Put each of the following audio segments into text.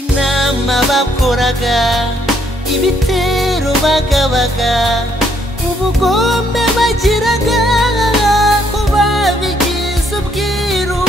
inama bakoraga, ibitero bagabaga, ubugombe bagiraga, ko babigize ubwiru,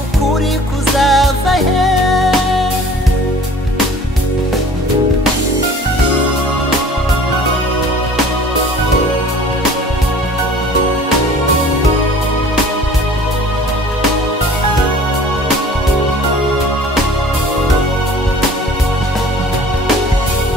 ukuri kuzava he?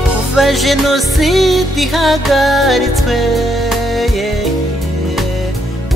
Kuva jenoside ihagaritswe,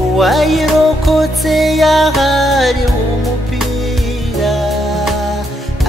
uwayirokotse yahariwe umupira,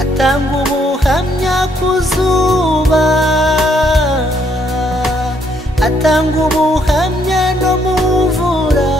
atanga ubuhamya ku zuba, atanga ubuhamya no mu mvura,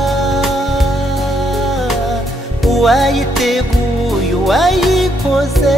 uwayiteguye uwayikoze,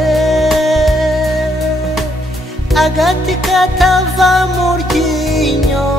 agati katava mu ryinyo,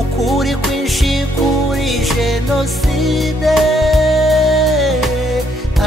ukuri kwinshi kuri jenoside,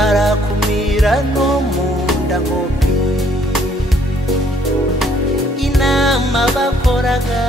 arakumira no mu nda ngo pi. Inama bakoraga,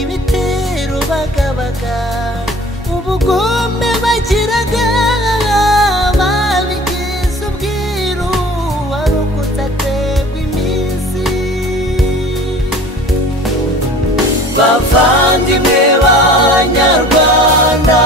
ibitero bagabaga, ubugombe bagiraga, babigize ubwiru, warukutatebwa iminsi. Bavandimwe b'Abanyarwanda,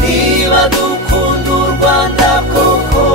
niba dukunda u Rwanda koko,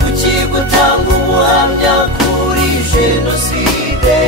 kuki gutanga ubuhamya kuri jenoside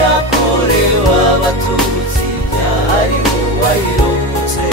yakorewe Abatutsi, byahariwe uwayirokotse,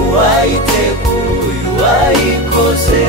uwayiteguye uwayikoze,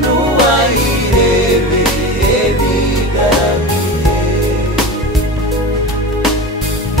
n'uwayirebeye bigaramiye.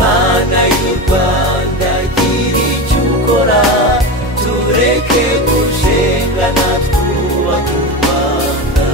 Mana y'u Rwanda, gira icyo ukora, tureke gushengana, twubake u Rwanda.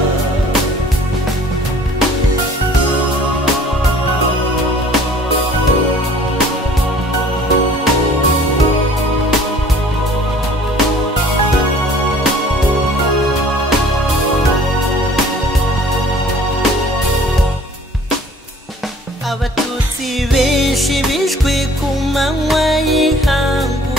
Abatutsi benshi bishwe ku manywa y'ihangu,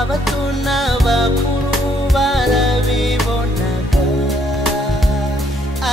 abato n'abakuru barabibonaga,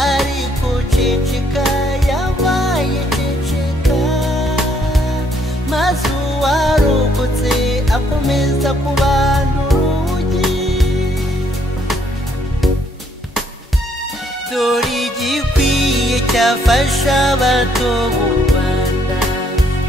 ariko ceceka yabaye ceceka, maze uwarokotse akomeza kubana urugi. Dore igikwiye cyafasha abato b'u Rwanda,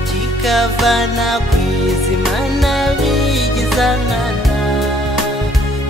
kikavana ku izima n'abigiza nkana,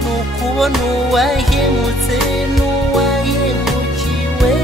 n'ukubona uwahemutse n'uwahemukiwe,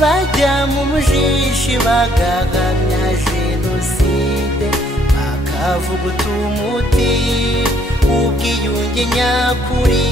bajya mu mujishi bagahamya jenoside, bakavuguta umuti ubwiyunge nyakuri,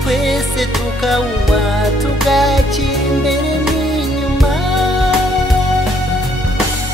twese tukawunywa tugakira imbere n'inyuma.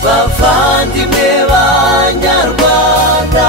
Bavandimwe b'Abanyarwanda,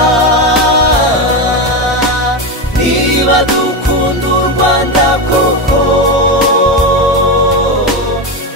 niba dukunda u Rwanda koko,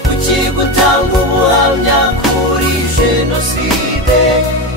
kuki gutanga ubuhamya kuri jenoside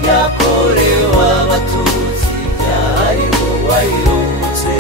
yakorewe Abatutsi, byahariwe uwayirokotse,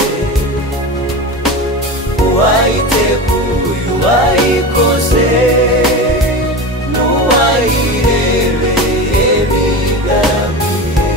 uwayiteguye uwayikoze, n'uwayirebeye bigaramiye.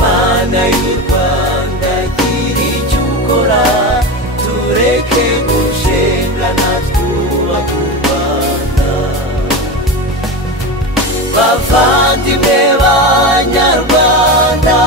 Mana y'u Rwanda, gira icyo ukora, tureke gushengana, twubake u Rwanda. Bavandimwe b'Abanyarwanda,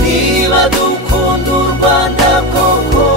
niba dukunda u Rwanda koko,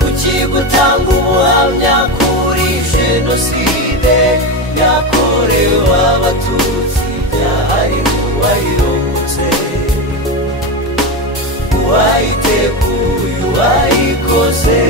kuki gutanga ubuhamya kuri jenoside yakorewe Abatutsi, byahariwe uwayirokotse, uwayiteguye uwayikoze,